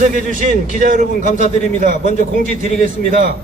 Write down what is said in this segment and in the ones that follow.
참석해 주신 기자 여러분 감사드립니다. 먼저 공지 드리겠습니다.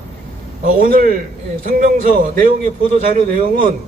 오늘 성명서 내용의 보도자료 내용은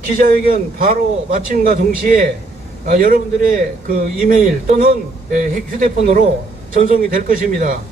기자회견 바로 마침과 동시에 여러분들의 그 이메일 또는 휴대폰으로 전송이 될 것입니다.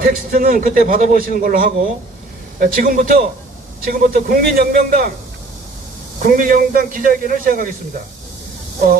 텍스트는 그때 받아보시는 걸로 하고, 지금부터 국민혁명당 기자회견을 시작하겠습니다.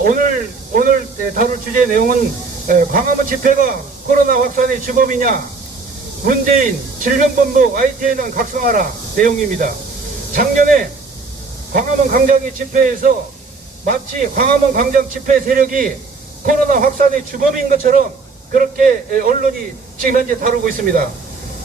오늘 다룰 주제 내용은 광화문 집회가 코로나 확산의 주범이냐, 문재인 질병본부 YTN은 각성하라 내용입니다. 작년에 광화문 광장의 집회에서 마치 광화문 광장 집회 세력이 코로나 확산의 주범인 것처럼 그렇게 언론이 지금 현재 다루고 있습니다.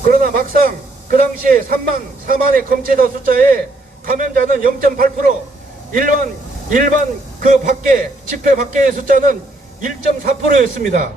그러나 막상 그 당시에 4만의 검체자 숫자에 감염자는 0.8%, 일반 집회 밖의 숫자는 1.4%였습니다.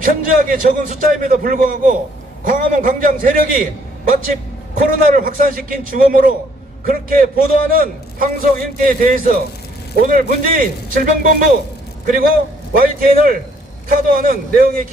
현저하게 적은 숫자임에도 불구하고 광화문 광장 세력이 마치 코로나를 확산시킨 주범으로 그렇게 보도하는 방송 행태에 대해서 오늘 문재인 질병본부 그리고 YTN을 타도하는 내용의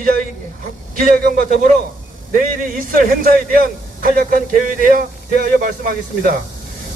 기자회견과 더불어 내일이 있을 행사에 대한 간략한 계획에 대하여 말씀하겠습니다.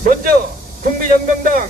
먼저 국민혁명당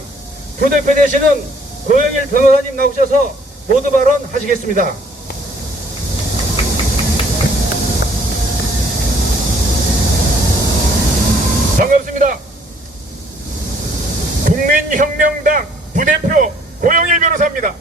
부대표 되시는 고영일 변호사님 나오셔서 모두 발언하시겠습니다. 반갑습니다. 국민혁명당 부대표 고영일 변호사입니다.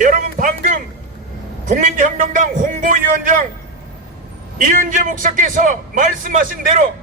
여러분, 방금 국민혁명당 홍보위원장 이은재 목사께서 말씀하신 대로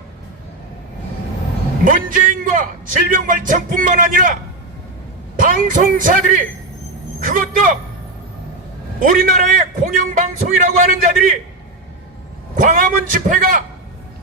문재인과 질병관리청뿐만 아니라 방송사들이, 그것도 우리나라의 공영방송이라고 하는 자들이 광화문 집회가,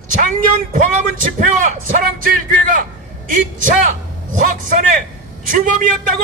작년 광화문 집회와 사랑제일교회가 2차 확산의 주범이었다고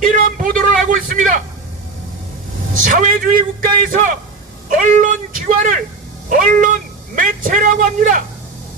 이러한 보도를 하고 있습니다. 사회주의 국가에서 언론기관을 언론 매체라고 합니다.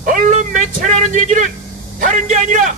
언론 매체라는 얘기는 다른 게 아니라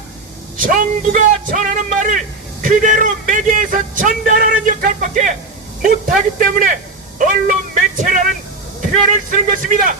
정부가 전하는 말을 그대로 매개해서 전달하는 역할밖에 못하기 때문에 언론 매체라는 표현을 쓰는 것입니다.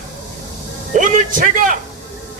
오늘 제가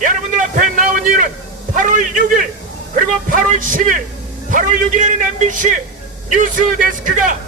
여러분들 앞에 나온 이유는 8월 6일 그리고 8월 10일 8월 6일에는 MBC 뉴스데스크가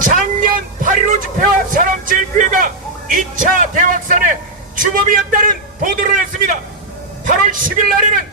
작년 8.15 집회와 사랑제일교회가 2차 대확산의 주범이었다는 보도를 했습니다. 8월 10일 날에는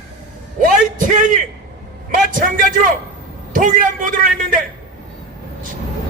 YTN이 마찬가지로 동일한 보도를 했는데,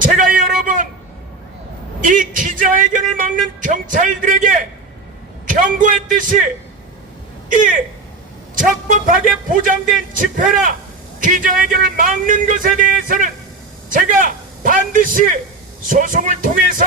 제가 여러분 이 기자회견을 막는 경찰들에게 경고했듯이 이 적법하게 보장된 집회나 기자회견을 막는 것에 대해서는 제가 반드시 소송을 통해서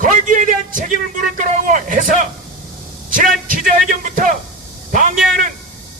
거기에 대한 책임을 물을 거라고 해서 지난 기자회견부터 방해하는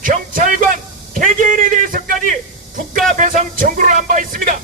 경찰관 개개인에 대해서까지 국가배상 청구를 한 바 있습니다.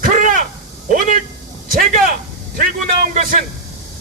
그러나 오늘 제가 들고 나온 것은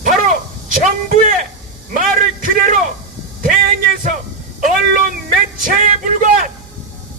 바로 정부의 말을 그대로 대행해서 언론 매체에 불과한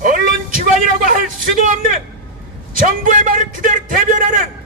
언론기관이라고 할 수도 없는 정부의 말을 그대로 대변하는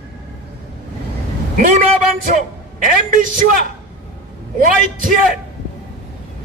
문화방송 MBC와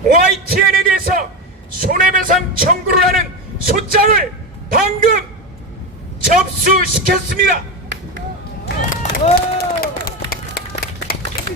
YTN에 대해서 손해배상 청구를 하는 소장을 방금 접수시켰습니다.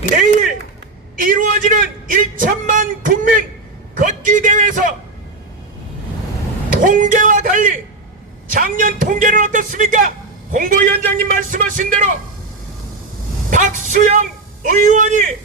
내일 이루어지는 1천만 국민 걷기 대회에서 통계와 달리 작년 통계는 어떻습니까? 홍보위원장님 말씀하신 대로 박수영 의원이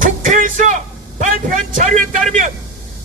국회에서 발표한 자료에 따르면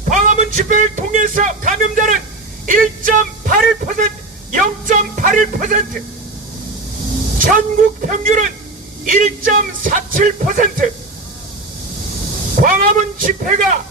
광화문 집회를 통해서 감염자는 0.81%, 전국 평균은 1.47%, 광화문 집회가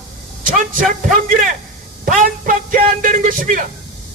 전체 평균의 반밖에 안 되는 것입니다.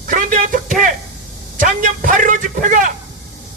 그런데 어떻게 작년 8.15 집회가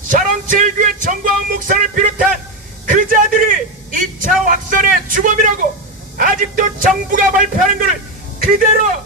사랑제일교회 정광훈 목사를 비롯한 그 자들이 2차 확산의 주범이라고 아직도 정부가 발표하는 것을 그대로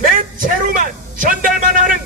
매체로만 전달만 하는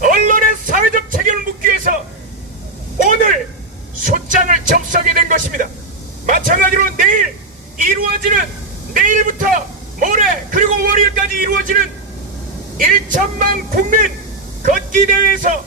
언론의 사회적 책임을 묻기 위해서 오늘 소장을 접수하게 된 것입니다. 마찬가지로 내일 이루어지는, 내일부터 모레 그리고 월요일까지 이루어지는 1천만 국민 걷기 대회에서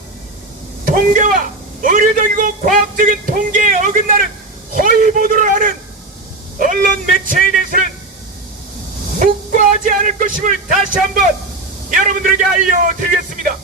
통계와 의료적이고 과학적인 통계에 어긋나는 허위 보도를 하는 언론 매체에 대해서는 묵과하지 않을 것임을 다시 한번 여러분들에게 알려드리겠습니다.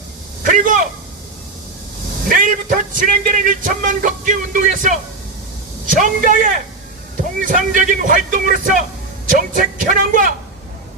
그리고 내일부터 진행되는 1천만 걷기 운동에서 정당의 통상적인 활동으로서 정책 현황과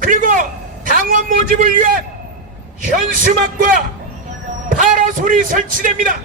그리고 당원 모집을 위한 현수막과 파라솔이 설치됩니다.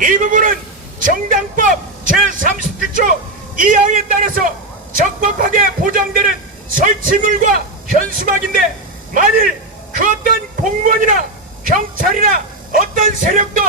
이 부분은 정당법 제37조 2항에 따라서 적법하게 보장되는 설치물과 현수막인데, 만일 그 어떤 공무원이나 경찰이나 어떤 세력도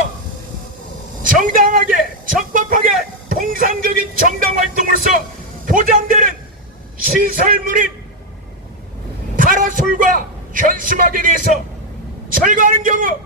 정당하게 적법하게 통상적인 정당 활동으로서 보장되는 시설물인 파라솔과 현수막에 대해서 철거하는 경우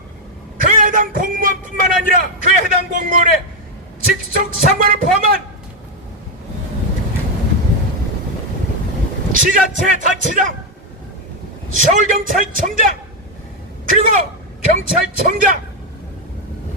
그에 해당 공무원뿐만 아니라 그에 해당 공무원의 직속 상관을 포함한 지자체 단체장, 서울경찰청장, 그리고 경찰청장,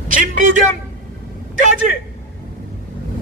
김부겸까지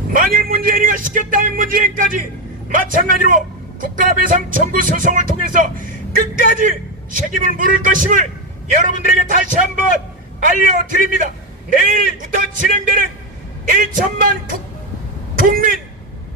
만일 문재인이가 시켰다면 문재인까지 마찬가지로 국가배상 청구 소송을 통해서 끝까지 책임을 물을 것임을 여러분들에게 다시 한번 알려드립니다. 내일부터 진행되는 1천만 국민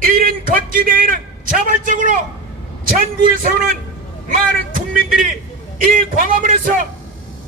1인 걷기 대회는 자발적으로 전국에서 오는 많은 국민들이 이 광화문에서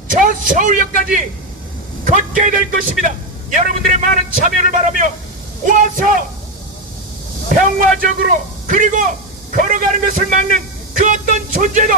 저 서울역까지 걷게 될 것입니다. 여러분들의 많은 참여를 바라며 와서 평화적으로 그리고 걸어가는 것을 막는 그 어떤 존재도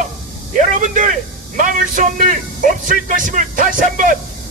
여러분들 막을 수 없을 것임을 다시 한번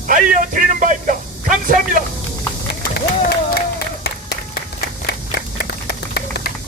알려드리는 바입니다. 감사합니다.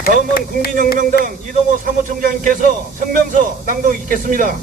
다음은 국민혁명당 이동호 사무총장님께서 성명서 낭독 있겠습니다.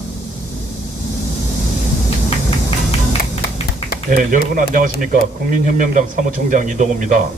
네, 여러분 안녕하십니까. 국민혁명당 사무총장 이동호입니다.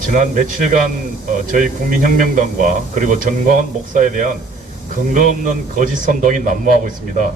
지난 며칠간 저희 국민혁명당과 그리고 전광훈 목사에 대한 근거 없는 거짓 선동이 난무하고 있습니다.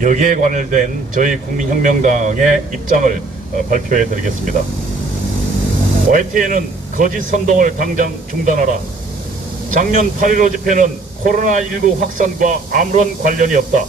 여기에 관련된 저희 국민혁명당의 입장을 발표해 드리겠습니다. YTN은 거짓 선동을 당장 중단하라. 작년 8.15 집회는 코로나19 확산과 아무런 관련이 없다.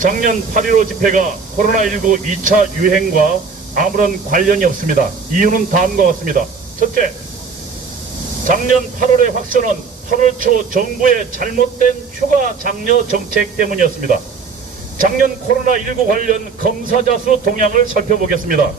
작년 8.15 집회가 코로나19 2차 유행과 아무런 관련이 없습니다. 이유는 다음과 같습니다. 첫째, 작년 8월의 확산은 8월 초 정부의 잘못된 휴가 장려 정책 때문이었습니다. 작년 코로나19 관련 검사자 수 동향을 살펴보겠습니다.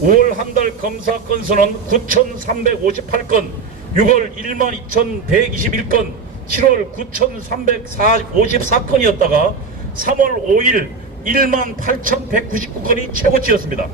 5월 한 달 검사 건수는 9,358건, 6월 12,121건, 7월 9,354건이었다가 3월 5일 18,199건이 최고치였습니다.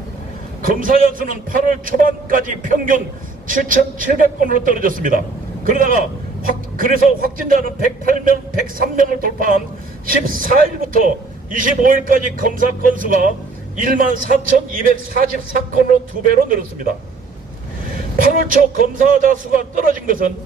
검사자 수는 8월 초반까지 평균 7,700건으로 떨어졌습니다. 그래서 확진자는 103명을 돌파한 14일부터 25일까지 검사 건수가 14,244건으로 2배로 늘었습니다. 8월 초 검사자 수가 떨어진 것은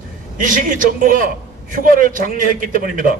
이 시기 정부가 휴가를 장려했기 때문입니다.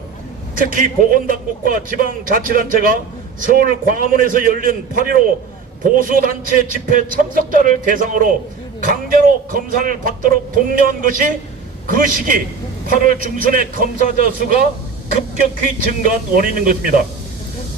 특히 보건당국과 지방자치단체가 서울 광화문에서 열린 8.15 보수단체 집회 참석자를 대상으로 강제로 검사를 받도록 독려한 것이 그 시기 8월 중순에 검사자 수가 급격히 증가한 원인인 것입니다.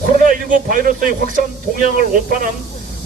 코로나19 바이러스의 확산 동향을 오판한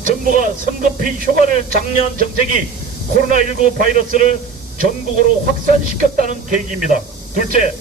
정부가 성급히 휴가를 장려한 정책이 코로나19 바이러스를 전국으로 확산시켰다는 계기입니다. 둘째,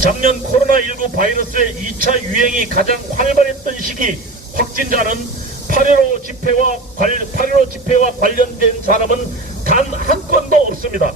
작년 코로나19 바이러스의 2차 유행이 가장 활발했던 시기 확진자는 8.15 집회와 관련된 사람은 단 한 건도 없습니다.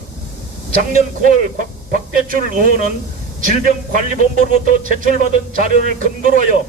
작년 9월 박대출 의원은 질병관리본부로부터 제출받은 자료를 근거로 하여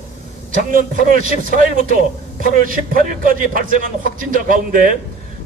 작년 8월 14일부터 8월 18일까지 발생한 확진자 가운데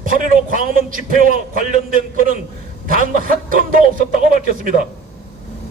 8.15 광화문 집회와 관련된 건은 단 한 건도 없었다고 밝혔습니다.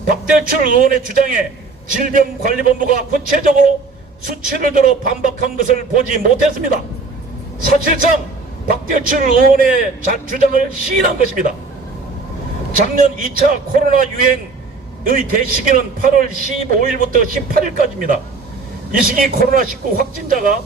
박대출 의원의 주장에 질병관리본부가 구체적으로 수치를 들어 반박한 것을 보지 못했습니다. 사실상 박대출 의원의 주장을 시인한 것입니다. 작년 2차 코로나 유행의 대시기는 8월 15일부터 18일까지입니다. 이 시기 코로나19 확진자가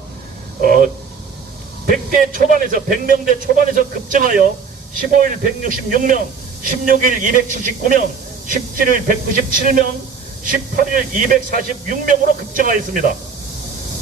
100대 초반에서 100명대 초반에서 급증하여 15일 166명, 16일 279명, 17일 197명, 18일 246명으로 급증하였습니다.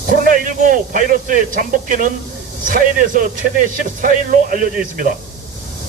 코로나19 바이러스의 잠복기는 4일에서 최대 14일로 알려져 있습니다.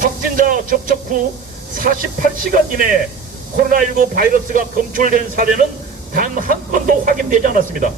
확진자 접촉 후 48시간 이내에 코로나19 바이러스가 검출된 사례는 단 한 건도 확인되지 않았습니다.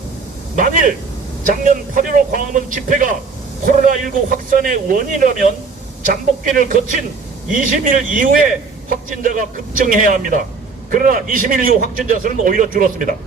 만일 작년 8.15 광화문 집회가 코로나19 확산의 원인이라면 잠복기를 거친 20일 이후에 확진자가 급증해야 합니다. 그러나 20일 이후 확진자 수는 오히려 줄었습니다.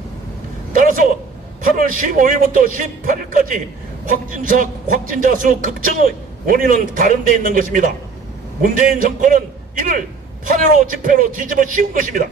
따라서 8월 15일부터 18일까지 확진자 수 급증의 원인은 다른 데 있는 것입니다. 문재인 정권은 이를 8.15 집회로 뒤집어 씌운 것입니다.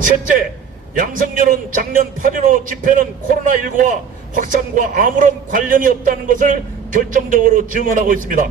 셋째, 양성률은 작년 8.15 집회는 코로나19와 확산과 아무런 관련이 없다는 것을 결정적으로 증언하고 있습니다.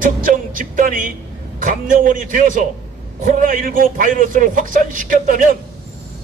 특정 집단이 감염원이 되어서 코로나19 바이러스를 확산시켰다면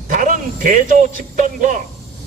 다른 대저 집단과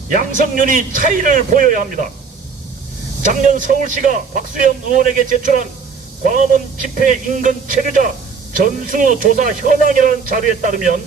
양성률이 차이를 보여야 합니다. 작년 서울시가 박수영 의원에게 제출한 광화문 집회 인근 체류자 전수조사 현황이라는 자료에 따르면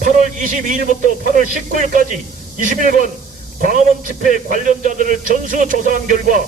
8월 22일부터 8월 19일까지 20일간 광화문 집회 관련자들을 전수조사한 결과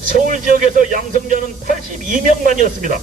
서울 지역에서 양성자는 82명만이었습니다.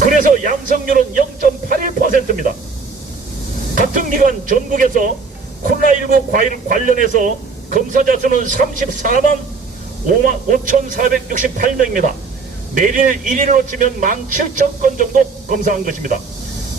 그래서 양성률은 0.81%입니다. 같은 기간 전국에서 코로나19 관련해서 검사자 수는 34만 5,468명입니다. 매일 1일로 치면 17,000건 정도 검사한 것입니다.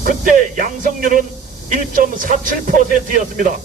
그때 양성률은 1.47%였습니다.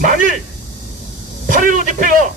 만일 8.15 집회가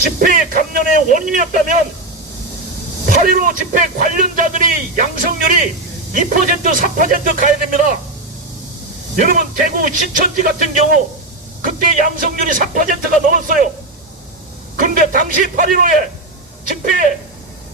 집회 감염의 원인이었다면 8.15 집회 관련자들이 양성률이 2%, 4% 가야 됩니다. 여러분, 대구 신천지 같은 경우 그때 양성률이 4%가 넘었어요. 그런데 당시 8.15에 집회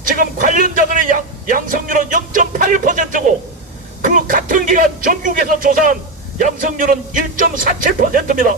지금 관련자들의 양성률은 0.81%고 그 같은 기간 전국에서 조사한 양성률은 1.47%입니다.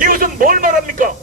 이것은 뭘 말합니까?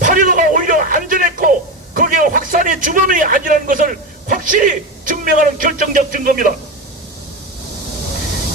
8.15가 오히려 안전했고 거기에 확산의 주범이 아니라는 것을 확실히 증명하는 결정적 증거입니다.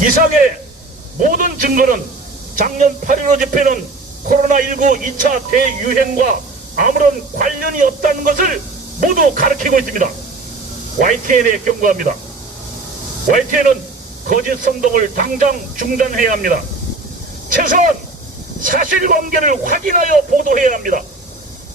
이상의 모든 증거는 작년 8.15 집회는 코로나19 2차 대유행과 아무런 관련이 없다는 것을 모두 가리키고 있습니다. YTN에 경고합니다. YTN은 거짓 선동을 당장 중단해야 합니다. 최소한 사실관계를 확인하여 보도해야 합니다.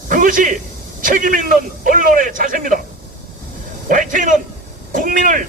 그것이 책임있는 언론의 자세입니다. YTN은 국민을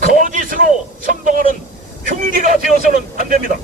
거짓으로 선동하는 흉기가 되어서는 안됩니다.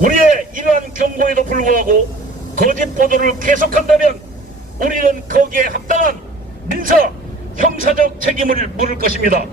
우리의 이러한 경고에도 불구하고 거짓 보도를 계속한다면 우리는 거기에 합당한 민사, 형사적 책임을 물을 것입니다.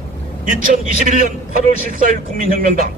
2021년 8월 14일 국민혁명당,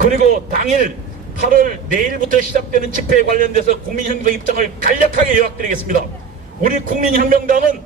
그리고 당일 8월 내일부터 시작되는 집회에 관련돼서 국민혁명 입장을 간략하게 요약드리겠습니다. 우리 국민혁명당은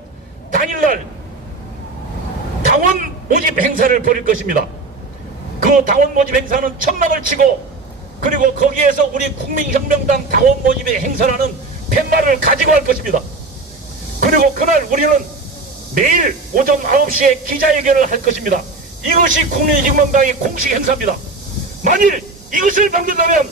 당일날 당원 모집 행사를 벌일 것입니다. 그 당원 모집 행사는 천막을 치고 그리고 거기에서 우리 국민혁명당 당원 모집의 행사라는 팻말을 가지고 할 것입니다. 그리고 그날 우리는 매일 오전 9시에 기자회견을 할 것입니다. 이것이 국민혁명당의 공식 행사입니다. 만일 이것을 막는다면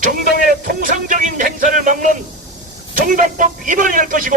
정당의 통상적인 행사를 막는 정당법 위반이 될 것이고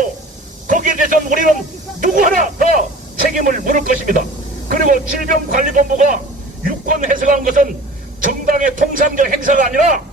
거기에 대해서는 우리는 누구 하나 다 책임을 물을 것입니다. 그리고 질병관리본부가 유권 해석한 것은 정당의 통상적 행사가 아니라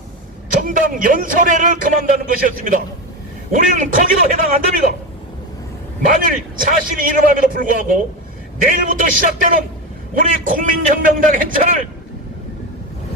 정당 연설회를 금한다는 것이었습니다. 우리는 거기도 해당 안 됩니다. 만일 사실이 일어남에도 불구하고 내일부터 시작되는 우리 국민혁명당 행사를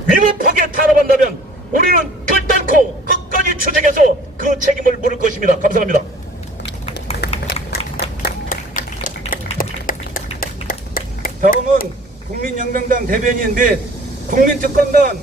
위법하게 탄압한다면 우리는 결단코 끝까지 추적해서 그 책임을 물을 것입니다. 감사합니다. 다음은 국민혁명당 대변인 및 국민특검단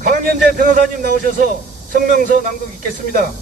강현재 변호사님 나오셔서 성명서 낭독 있겠습니다.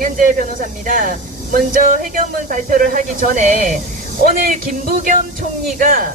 장현재 변호사입니다. 먼저 해결문 발표를 하기 전에 오늘 김부겸 총리가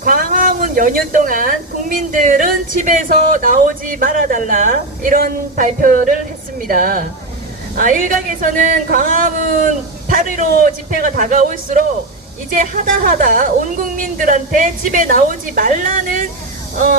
광화문 연휴 동안 국민들은 집에서 나오지 말아달라 이런 발표를 했습니다. 일각에서는 광화문 8.15 집회가 다가올수록 이제 하다 온 국민들한테 집에 나오지 말라는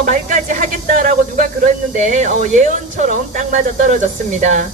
말까지 하겠다라고 누가 그랬는데 예언처럼 딱 맞아 떨어졌습니다.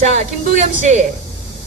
자, 김부겸 씨,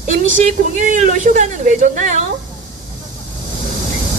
임시 공휴일로 휴가는 왜 줬나요?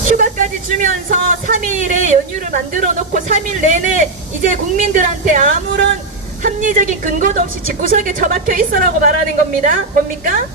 휴가까지 주면서 3일의 연휴를 만들어 놓고 3일 내내 이제 국민들한테 아무런 합리적인 근거도 없이 집구석에 처박혀 있으라고 말하는 겁니다. 뭡니까?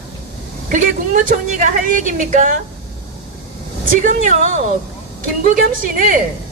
그게 국무총리가 할 얘기입니까? 지금요, 김부겸 씨는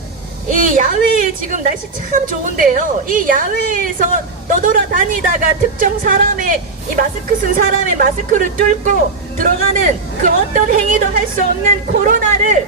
이 야외에 지금 날씨 참 좋은데요. 이 야외에서 떠돌아다니다가 특정 사람의 이 마스크 쓴 사람의 마스크를 뚫고 들어가는 그 어떤 행위도 할 수 없는 코로나를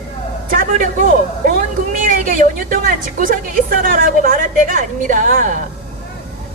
잡으려고 온 국민에게 연휴 동안 집구석에 있어라라고 말할 때가 아닙니다.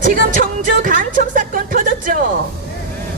지금 청주 간첩 사건 터졌죠?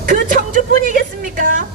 그 청주뿐이겠습니까?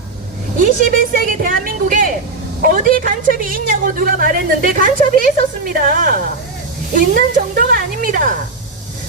21세기 대한민국에 어디 간첩이 있냐고 누가 말했는데 간첩이 있었습니다. 있는 정도가 아닙니다.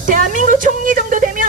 대한민국 총리 정도 되면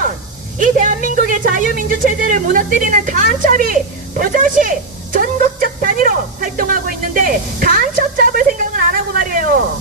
이 대한민국의 자유민주체제를 무너뜨리는 간첩이 버젓이 전국적 단위로 활동하고 있는데 간첩 잡을 생각은 안 하고 말이에요.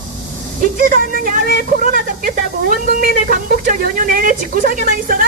있지도 않는 야외에 코로나 잡겠다고 온 국민을 광복절 연휴 내내 집구석에만 있어라?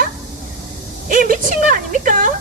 이 미친 거 아닙니까?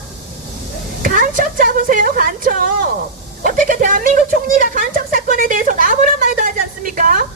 간첩 잡으세요, 간첩. 어떻게 대한민국 총리가 간첩 사건에 대해서 아무런 말도 하지 않습니까?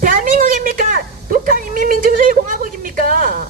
대한민국입니까? 북한인민민주주의공화국입니까?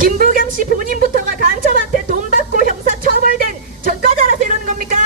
김부겸 씨 본인부터가 간첩한테 돈 받고 형사 처벌된 전과자라서 이러는 겁니까?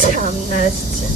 참나 진짜.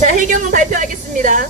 자, 해경문 발표하겠습니다.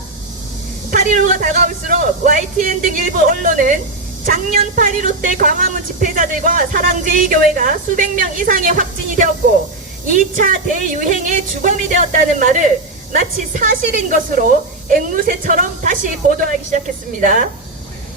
8.15가 다가올수록 YTN 등 일부 언론은 작년 8.15 때 광화문 집회자들과 사랑제일교회가 수백 명 이상의 확진이 되었고 2차 대유행의 주범이 되었다는 말을 마치 사실인 것으로 앵무새처럼 다시 보도하기 시작했습니다.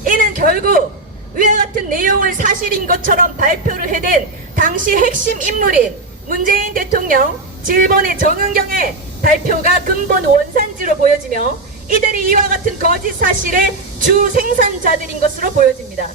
이는 결국 위와 같은 내용을 사실인 것처럼 발표를 해댄 당시 핵심 인물인 문재인 대통령, 질본의 정은경의 발표가 근본 원산지로 보여지며 이들이 이와 같은 거짓 사실의 주 생산자들인 것으로 보여집니다.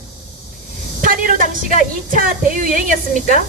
8.15 당시가 2차 대유행이었습니까?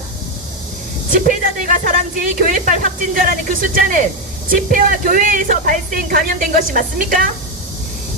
집회자들과 사랑제일교회발 확진자라는 그 숫자는 집회와 교회에서 발생 감염된 것이 맞습니까?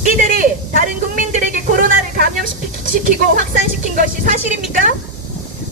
이들이 다른 국민들에게 코로나를 감염시키고 확산시킨 것이 사실입니까?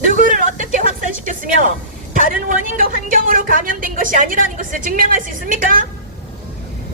누구를 어떻게 확산시켰으며 다른 원인과 환경으로 감염된 것이 아니라는 것을 증명할 수 있습니까?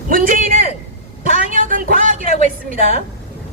문재인은 방역은 과학이라고 했습니다.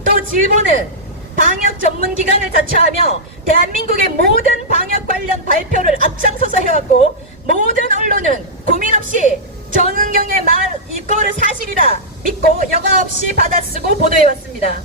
또 질본은 방역 전문기관을 자처하며 대한민국의 모든 방역 관련 발표를 앞장서서 해왔고 모든 언론은 고민 없이 정은경의 말 이거를 사실이라 믿고 여과 없이 받아쓰고 보도해왔습니다.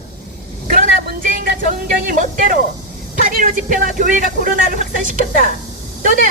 그러나 문재인과 정은경이 멋대로 8.15 집회와 교회가 코로나를 확산시켰다 또는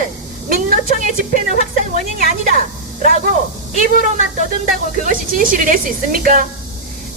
민노총의 집회는 확산 원인이 아니다 라고 입으로만 떠든다고 그것이 진실이 될 수 있습니까?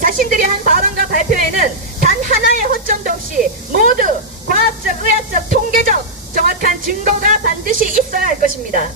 자신들이 한 발언과 발표에는 단 하나의 허점도 없이 모두 과학적, 의학적, 통계적 정확한 증거가 반드시 있어야 할 것입니다.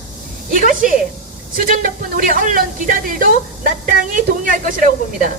이것이 수준 높은 우리 언론 기자들도 마땅히 동의할 것이라고 봅니다.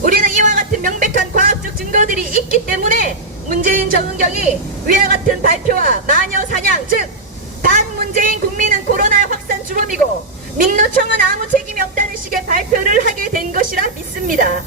우리는 이와 같은 명백한 과학적 증거들이 있기 때문에 문재인 정은경이 위와 같은 발표와 마녀 사냥, 즉 단 문재인 국민은 코로나 확산 주범이고 민노총은 아무 책임이 없다는 식의 발표를 하게 된 것이라 믿습니다.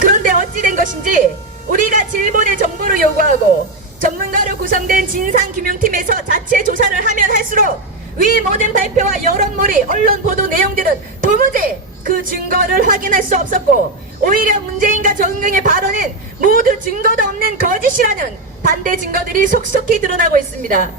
그런데 어찌 된 것인지 우리가 질본의 정보를 요구하고 전문가로 구성된 진상규명팀에서 자체 조사를 하면 할수록 위 모든 발표와 여론몰이 언론 보도 내용들은 도무지 그 증거를 확인할 수 없었고 오히려 문재인과 정은경의 발언은 모두 증거도 없는 거짓이라는 반대 증거들이 속속히 드러나고 있습니다.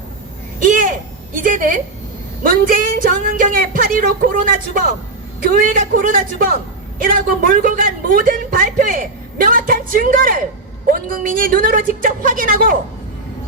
이에 이제는 문재인 정은경의 8.15 코로나 주범, 교회가 코로나 주범이라고 몰고 간 모든 발표에 명확한 증거를 온 국민이 눈으로 직접 확인하고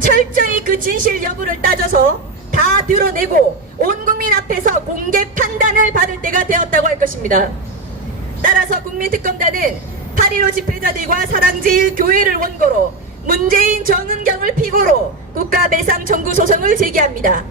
철저히 그 진실 여부를 따져서 다 드러내고 온 국민 앞에서 공개 판단을 받을 때가 되었다고 할 것입니다. 따라서 국민특검단은 8.15 집회자들과 사랑제일교회를 원고로 문재인 정은경을 피고로 국가배상 청구 소송을 제기합니다.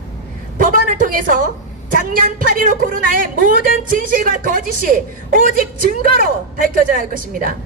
법원을 통해서 작년 8.15 코로나의 모든 진실과 거짓이 오직 증거로 밝혀져야 할 것입니다.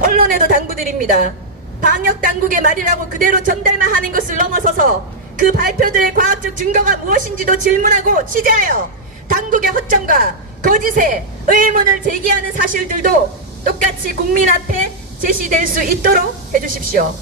언론에도 당부드립니다. 방역당국의 말이라고 그대로 전달만 하는 것을 넘어서서 그 발표들의 과학적 증거가 무엇인지도 질문하고 취재하여 당국의 허점과 거짓에 의문을 제기하는 사실들도 똑같이 국민 앞에 제시될 수 있도록 해주십시오.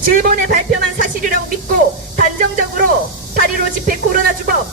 질본의 발표만 사실이라고 믿고 단정적으로 8.15 집회 코로나 주범,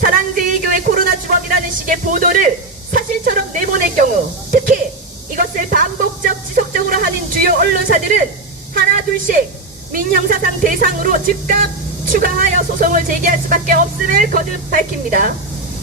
사랑제일교회 코로나 주범이라는 식의 보도를 사실처럼 내보낼 경우, 특히 이것을 반복적 지속적으로 하는 주요 언론사들은 하나 둘씩 민형사상 대상으로 즉각 추가하여 소송을 제기할 수밖에 없음을 거듭 밝힙니다.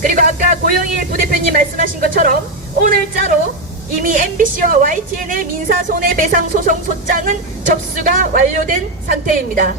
그리고 아까 고영일 부대표님 말씀하신 것처럼 오늘자로 이미 MBC와 YTN의 민사손해배상 소송 소장은 접수가 완료된 상태입니다.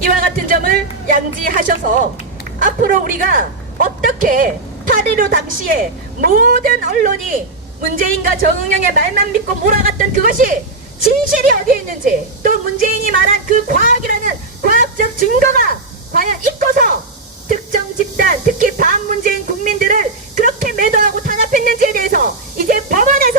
이와 같은 점을 양지하셔서 앞으로 우리가 어떻게 8.15 당시에 모든 언론이 문재인과 정은경의 말만 믿고 몰아갔던 그것이 진실이 어디에 있는지, 또 문재인이 말한 그 과학이라는 과학적 증거가 과연 있고서 특정 집단, 특히 반문재인 국민들을 그렇게 매도하고 탄압했는지에 대해서 이제 법원에서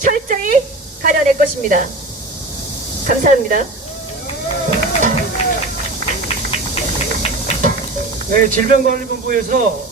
철저히 가려낼 것입니다. 감사합니다. 네, 질병관리본부에서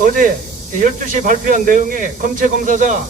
어제 12시에 발표한 내용에 검체 검사자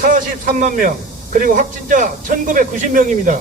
43만 명, 그리고 확진자 1990명입니다.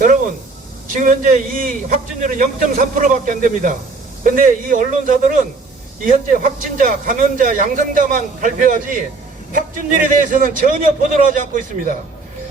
여러분, 지금 현재 이 확진율은 0.3%밖에 안 됩니다. 근데 이 언론사들은 이 현재 확진자, 감염자, 양성자만 발표하지 확진율에 대해서는 전혀 보도를 하지 않고 있습니다.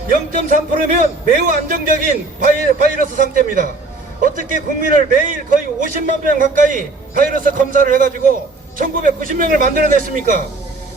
0.3%면 매우 안정적인 바이러스 상태입니다. 어떻게 국민을 매일 거의 50만 명 가까이 바이러스 검사를 해가지고 1990명을 만들어냈습니까?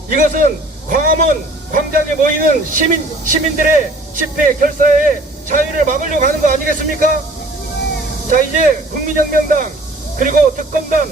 이것은 광화문 광장에 모이는 시민들의 집회 결사의 자유를 막으려고 하는 거 아니겠습니까? 자, 이제 국민혁명당 그리고 특검단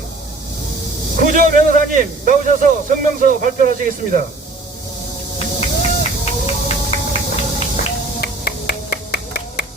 구조 변호사님 나오셔서 성명서 발표를 하시겠습니다.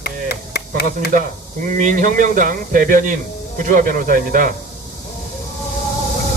네, 반갑습니다. 국민혁명당 대변인 구주화 변호사입니다.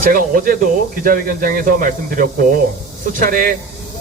제가 어제도 기자회견장에서 말씀드렸고 수차례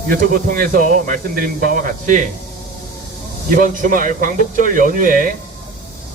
유튜브 통해서 말씀드린 바와 같이 이번 주말 광복절 연휴에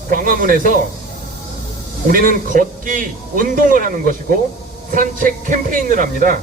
광화문에서 우리는 걷기 운동을 하는 것이고 산책 캠페인을 합니다.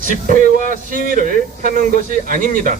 집회와 시위를 하는 것이 아닙니다.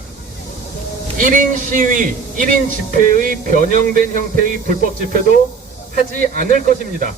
1인 시위, 1인 집회의 변형된 형태의 불법 집회도 하지 않을 것입니다.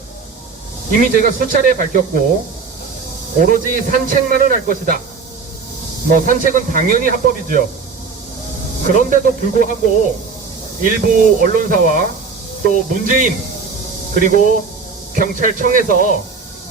이미 제가 수차례 밝혔고 오로지 산책만을 할 것이다. 산책은 당연히 합법이죠. 그런데도 불구하고 일부 언론사와 또 문재인 그리고 경찰청에서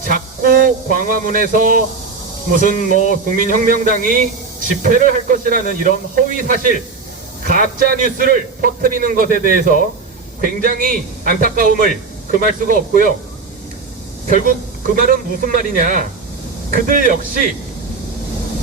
자꾸 광화문에서 무슨 국민혁명당이 집회를 할 것이라는 이런 허위사실, 가짜 뉴스를 퍼뜨리는 것에 대해서 굉장히 안타까움을 금할 수가 없고요. 결국 그 말은 무슨 말이냐, 그들 역시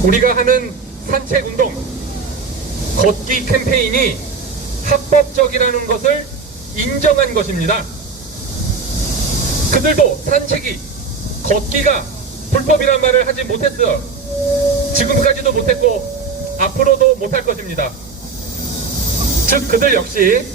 우리가 하는 산책운동, 걷기 캠페인이 합법적이라는 것을 인정한 것입니다. 그들도 산책이, 걷기가 불법이란 말을 하지 못했어요. 지금까지도 못했고 앞으로도 못할 것입니다. 즉 그들 역시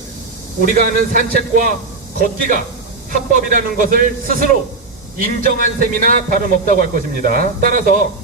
우리가 하는 산책과 걷기가 합법이라는 것을 스스로 인정한 셈이나 다름없다고 할 것입니다. 따라서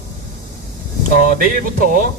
내일부터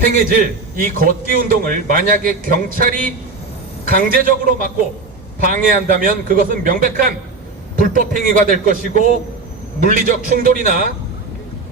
행해질 이 걷기 운동을 만약에 경찰이 강제적으로 막고 방해한다면 그것은 명백한 불법 행위가 될 것이고, 물리적 충돌이나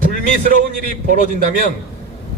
불미스러운 일이 벌어진다면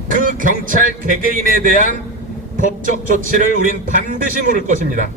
그 경찰 개개인에 대한 법적 조치를 우린 반드시 물을 것입니다.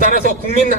따라서 국민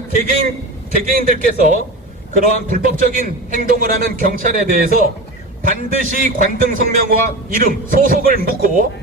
개개인들께서 그러한 불법적인 행동을 하는 경찰에 대해서 반드시 관등 성명과 이름, 소속을 묻고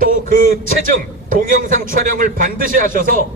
또 그 체증, 동영상 촬영을 반드시 하셔서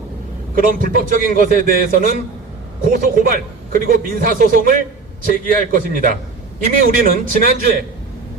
그런 불법적인 것에 대해서는 고소 고발 그리고 민사소송을 제기할 것입니다. 이미 우리는 지난주에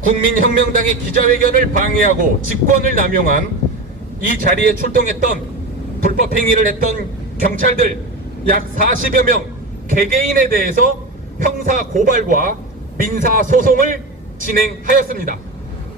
국민혁명당의 기자회견을 방해하고 직권을 남용한 이 자리에 출동했던 불법행위를 했던 경찰들 약 40여 명 개개인에 대해서 형사 고발과 민사 소송을 진행하였습니다.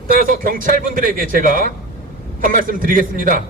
따라서 경찰분들에게 제가 한 말씀 드리겠습니다.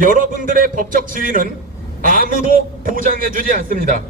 여러분들의 법적 지위는 아무도 보장해주지 않습니다.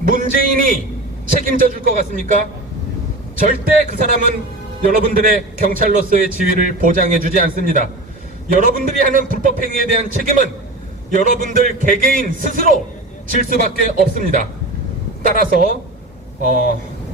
문재인이 책임져 줄 것 같습니까? 절대 그 사람은 여러분들의 경찰로서의 지위를 보장해주지 않습니다. 여러분들이 하는 불법행위에 대한 책임은 여러분들 개개인 스스로 질 수밖에 없습니다. 따라서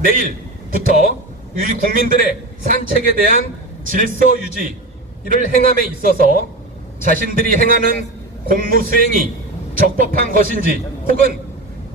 내일부터 우리 국민들의 산책에 대한 질서 유지를 행함에 있어서 자신들이 행하는 공무 수행이 적법한 것인지 혹은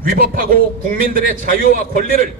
위법하고 국민들의 자유와 권리를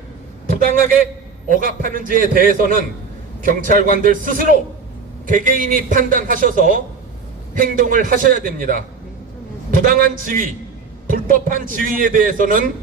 부당하게 억압하는지에 대해서는 경찰관들 스스로 개개인이 판단하셔서 행동을 하셔야 됩니다. 부당한 지위, 불법한 지위에 대해서는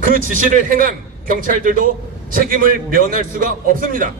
그 지시를 행한 경찰들도 책임을 면할 수가 없습니다.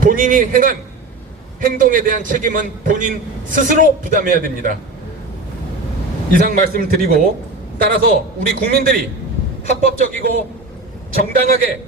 본인이 행한 행동에 대한 책임은 본인 스스로 부담해야 됩니다. 이상 말씀드리고 따라서 우리 국민들이 합법적이고 정당하게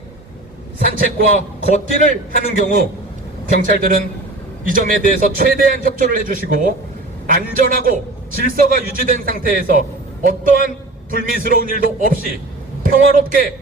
산책과 걷기를 하는 경우 경찰들은 이 점에 대해서 최대한 협조를 해주시고 안전하고 질서가 유지된 상태에서 어떠한 불미스러운 일도 없이 평화롭게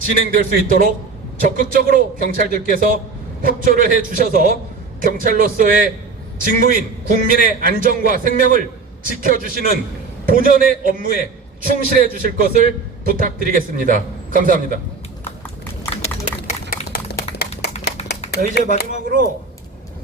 진행될 수 있도록 적극적으로 경찰들께서 협조를 해주셔서 경찰로서의 직무인 국민의 안전과 생명을 지켜주시는 본연의 업무에 충실해 주실 것을 부탁드리겠습니다. 감사합니다. 이제 마지막으로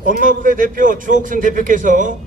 엄마부대 대표 주옥순 대표께서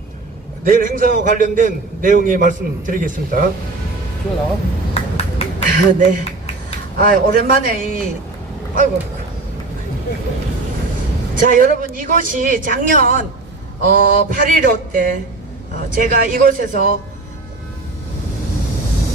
내일 행사와 관련된 내용의 말씀드리겠습니다. 네. 오랜만에 아이고. 자, 여러분, 이곳이 작년 8.15 때 제가 이곳에서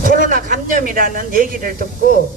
코로나 감염이라는 얘기를 듣고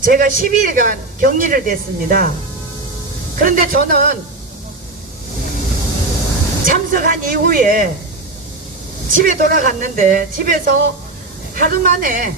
제가 12일간 격리를 됐습니다. 그런데 저는 참석한 이후에 집에 돌아갔는데 집에서 하루 만에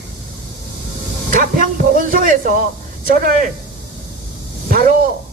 가평보건소에서 저를 바로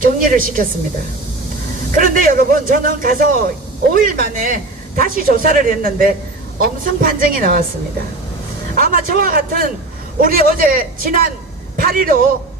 격리를 시켰습니다. 그런데 여러분, 저는 가서 5일 만에 다시 조사를 했는데 엄성 판정이 나왔습니다. 아마 저와 같은 우리 어제 지난 8.15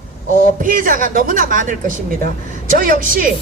피해자가 너무나 많을 것입니다. 저 역시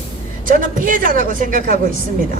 저는 피해자라고 생각하고 있습니다.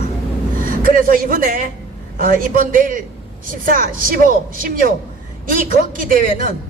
그래서 이번 내일 14, 15, 16 이 걷기 대회는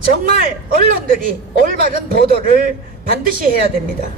정말 언론들이 올바른 보도를 반드시 해야 됩니다.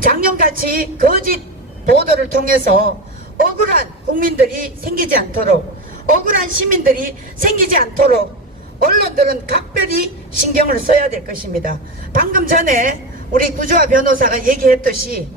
작년같이 거짓 보도를 통해서 억울한 국민들이 생기지 않도록, 억울한 시민들이 생기지 않도록 언론들은 각별히 신경을 써야 될 것입니다. 방금 전에 우리 구주화 변호사가 얘기했듯이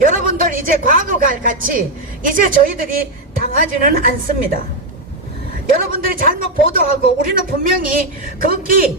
여러분들 이제 과거가 같이 이제 저희들이 당하지는 않습니다. 여러분들이 잘못 보도하고 우리는 분명히 걷기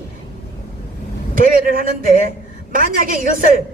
대회를 하는데 만약에 이것을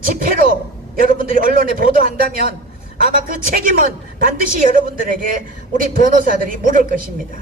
집회로 여러분들이 언론에 보도한다면 아마 그 책임은 반드시 여러분들에게 우리 변호사들이 물을 것입니다.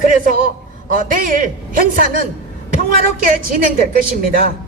그래서 내일 행사는 평화롭게 진행될 것입니다.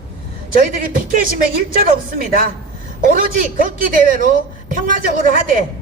저희들이 피켓이면 일절 없습니다. 오로지 걷기 대회로 평화적으로 하되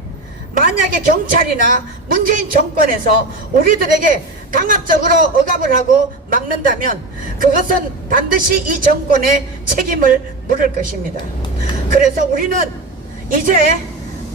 만약에 경찰이나 문재인 정권에서 우리들에게 강압적으로 억압을 하고 막는다면 그것은 반드시 이 정권의 책임을 물을 것입니다. 그래서 우리는 이제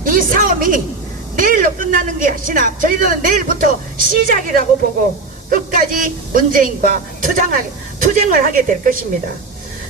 이 싸움이 내일로 끝나는 게 아니라 저희들은 내일부터 시작이라고 보고 끝까지 문재인과 투쟁을 하게 될 것입니다.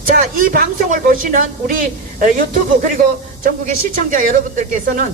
자, 이 방송을 보시는 우리 유튜브 그리고 전국의 시청자 여러분들께서는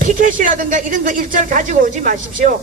피켓이라든가 이런 거 일절 가지고 오지 마십시오.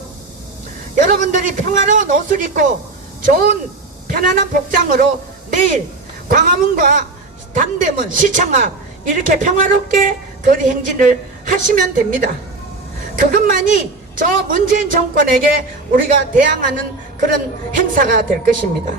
여러분들이 평화로운 옷을 입고 좋은 편안한 복장으로 내일 광화문과 담대문, 시청 앞 이렇게 평화롭게 거리 행진을 하시면 됩니다. 그것만이 저 문재인 정권에게 우리가 대항하는 그런 행사가 될 것입니다.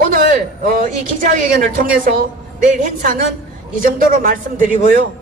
오늘 이 기자회견을 통해서 내일 행사는 이 정도로 말씀드리고요.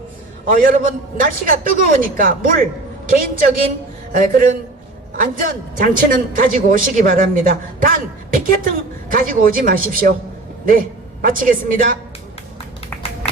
여러분 날씨가 뜨거우니까 물, 개인적인 그런 안전 장치는 가지고 오시기 바랍니다. 단 피켓은 가지고 오지 마십시오. 네, 마치겠습니다.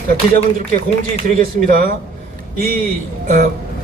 자, 기자분들께 공지 드리겠습니다. 이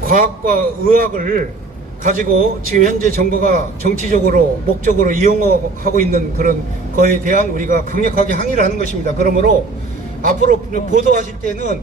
과학과 의학을 가지고 지금 현재 정부가 정치적으로 목적으로 이용하고 있는 그런 거에 대한 우리가 강력하게 항의를 하는 것입니다. 그러므로 앞으로 보도하실 때는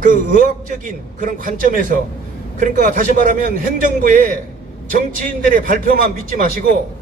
그 의학적인 그런 관점에서, 그러니까 다시 말하면 행정부의 정치인들의 발표만 믿지 마시고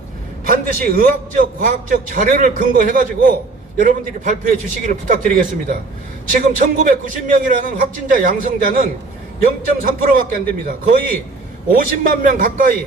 반드시 의학적, 과학적 자료를 근거해가지고 여러분들이 발표해 주시기를 부탁드리겠습니다. 지금 1990명이라는 확진자 양성자는 0.3%밖에 안 됩니다. 거의 50만 명 가까이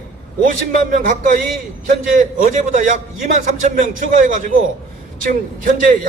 현재 어제보다 약 2만 3천 명 추가해가지고 지금 현재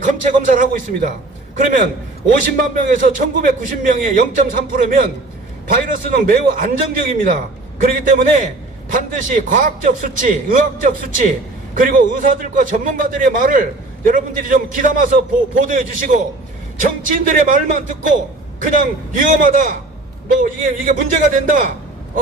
검체 검사를 하고 있습니다. 그러면 50만 명에서 1990명의 0.3%면 바이러스는 매우 안정적입니다. 그렇기 때문에 반드시 과학적 수치, 의학적 수치, 그리고 의사들과 전문가들의 말을 여러분들이 좀 귀담아서 보도해 주시고, 정치인들의 말만 듣고 그냥 위험하다, 뭐 이게 문제가 된다,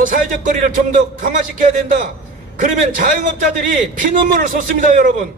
사회적 거리를 좀 더 강화시켜야 된다, 그러면 자영업자들이 피눈물을 쏟습니다, 여러분.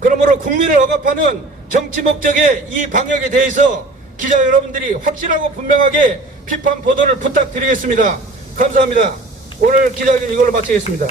그러므로 국민을 억압하는 정치 목적의 이 방역에 대해서 기자 여러분들이 확실하고 분명하게 비판 보도를 부탁드리겠습니다. 감사합니다. 오늘 기자회견 이걸로 마치겠습니다.